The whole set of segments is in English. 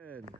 Good.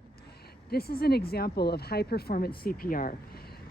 This is an example of high performance CPR.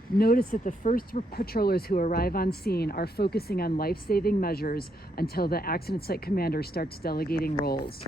Notice that the first patrollers who arrive on scene are focusing on life-saving measures until the accident site commander starts delegating roles.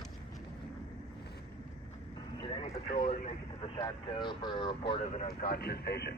Did any patroller make it to the chateau for a report of an unconscious patient?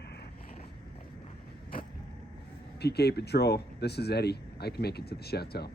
PK Patrol, this is Eddie. I can make it to the chateau.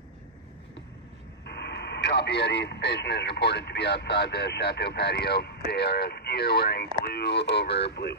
Copy, Eddie. Patient is reported to be outside the chateau patio. They are a skier wearing blue over blue.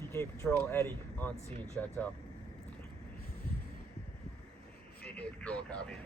PK Patrol, Eddie, on scene, chateau. PK Patrol, copy.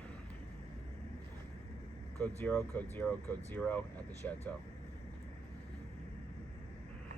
Code 0, code 0, code 0 at the chateau.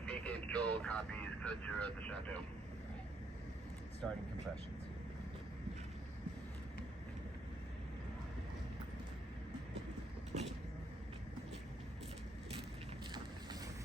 PK Patrol copies code 0 at the chateau. Starting compressions.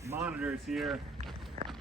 Monitors here.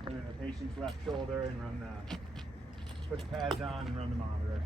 Put in the patient's left shoulder and run the, put the pads on and run the monitor.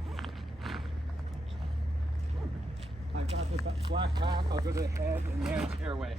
I've got this black pack, I'll go to the head and there's airway.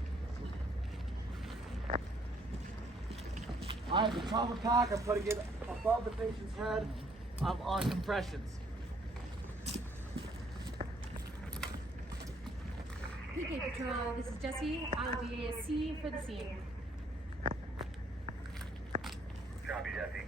I have the trauma pack, I'm putting it above the patient's head. I'm on compressions. PK Patrol, this is Jesse. I'll be ASC for the scene. Copy, Jesse.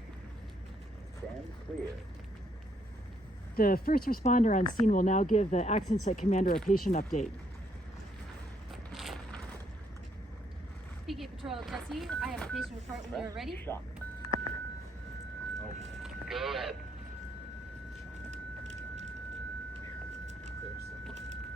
Stand clear. The first responder on scene will now give the accident site commander a patient update. PK Patrol, Jesse. I have a patient report when you are ready. Go ahead.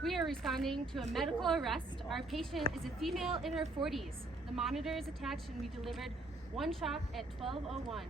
We are responding to a medical arrest. Our patient is a female in her 40s. The monitor is attached and we delivered one shock at 12:01.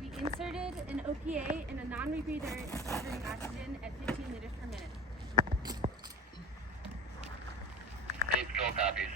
We inserted an OPA and a non-rebreather is delivering oxygen at 15 liters per minute. PK Patrol copies.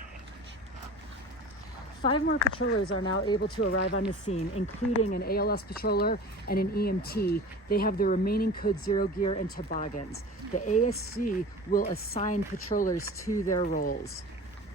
5 more patrollers are now able to arrive on the scene, including an ALS patroller and an EMT. They have the remaining code 0 gear and toboggans. The ASC will assign patrollers to their roles.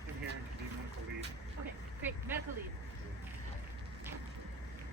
In here and be medical lead. Okay, great. Medical lead.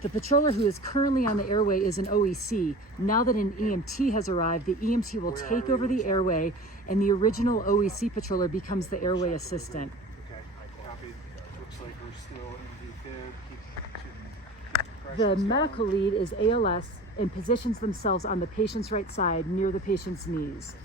The patroller who is currently on the airway is an OEC. Now that an EMT has arrived, the EMT will take over the airway and the original OEC patroller becomes the airway assistant. Okay, copied. Looks like we're still in the fib. Keep The pressures medical going. lead is ALS and positions themselves on the patient's right side near the patient's knees.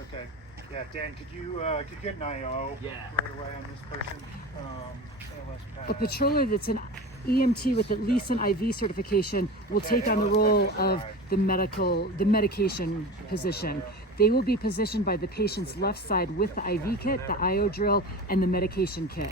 Okay. Yeah, Dan, could you get an IO right away on this person? ALS A pad. patroller that's an EMT with at least an IV certification will take on the role of the medication position. They will be positioned by the patient's left side with the IV kit, the IO drill, and the medication kit.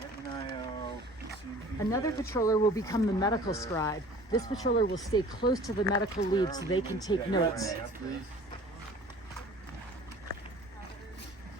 Get an IO. Another patroller will become the medical scribe. This patroller will stay close to the medical lead so they can take notes.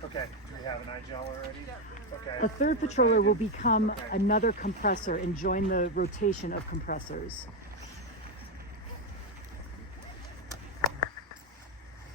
Okay, we have an iGel already? Okay. A third patroller will become another compressor and join the rotation of compressors.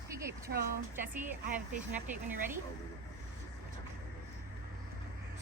PK Patrol, Jesse. I have a patient update when you're ready.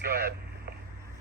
Go ahead.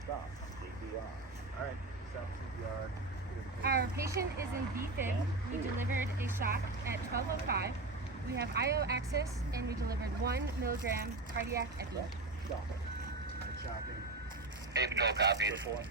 Stop. CPR. All right, stop CPR. Our patient is in B-fib. We delivered a shock at 12:05. We have IO access and we delivered 1 milligram cardiac epi. Stop it. Shocking. PK Patrol copies. All right,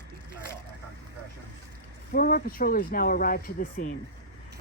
back on compression. 4 more patrollers now arrive to the scene.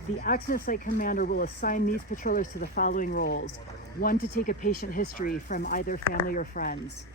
The accident site commander will assign these patrollers to the following roles. 1 to take a patient history from either family or friends.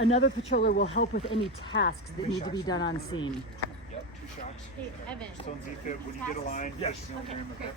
Another patroller will help with any tasks that need to be done on scene. Yep, 2 shots. Hey, Evan. Still in Z-fib. When you get a line, yes. Okay, great.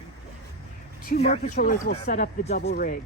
2 more patrollers will set up the double rig.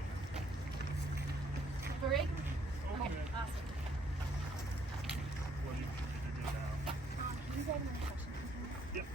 The rig? Okay, awesome. You guys have any questions?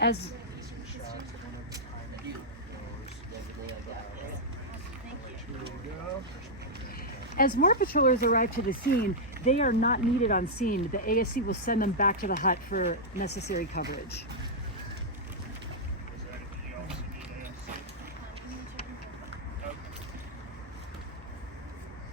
As Shots. As more patrollers arrive to the scene, they are not needed on scene. The ASC will send them back to the hut for necessary coverage. Is there anything else you need, AMC?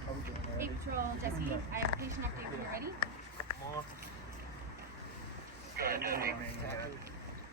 How we doing, Hey Eddie? Patrol, Jesse, I have a patient update when you're ready. More.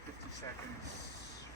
50 seconds,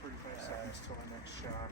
45 seconds till our next shock.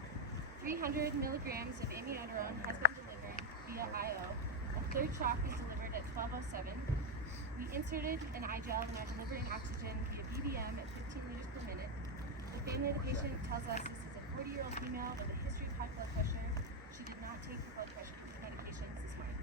300 milligrams of amiodarone has been delivered via IO. A third shock is delivered at 12:07. We inserted an iGel and are delivering oxygen via BBM at 15 liters per minute. The family of the patient tells us this is a 40-year-old female with a history of high blood pressure. She did not take the blood pressure medications this morning.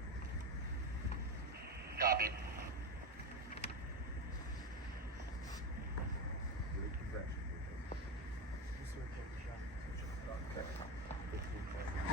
Copy.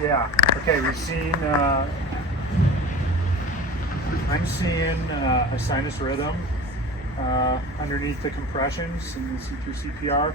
Yeah. Okay. We've seen. I'm seeing a sinus rhythm underneath the compressions in the C2 CPR.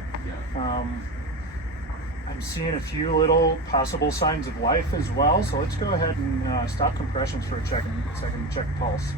I'm seeing a few little possible signs of life as well. So let's go ahead and stop compressions for a second so I can check pulse.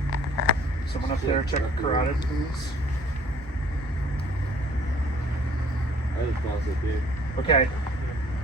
Someone up there, check the carotid, please. Okay.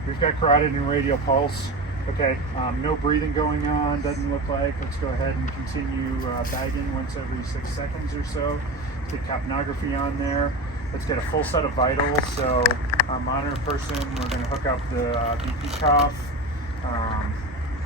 We've got carotid and radial pulse. Okay, no breathing going on, doesn't look like. Let's go ahead and continue bagging once every 6 seconds or so. Let's get capnography on there. Let's get a full set of vitals. So our monitor person, we're gonna hook up the BP cuff,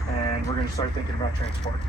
and we're gonna start thinking about transport.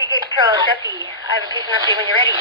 PK Patrol, Jesse, I have a patient update when you're ready.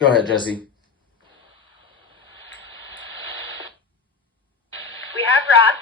Go ahead, Jesse. We have ROSC.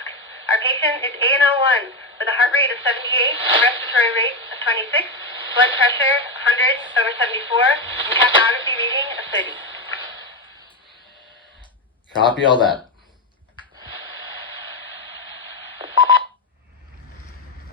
Our patient is ANO1 with a heart rate of 78, a respiratory rate of 26, blood pressure 100/74, and capnography reading of 30. Copy all that.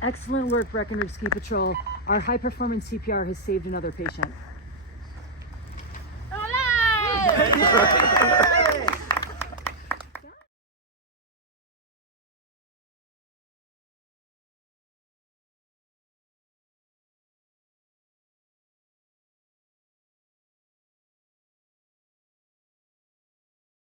Excellent work, Breckenridge Ski Patrol. Our high performance CPR has saved another patient. Hola!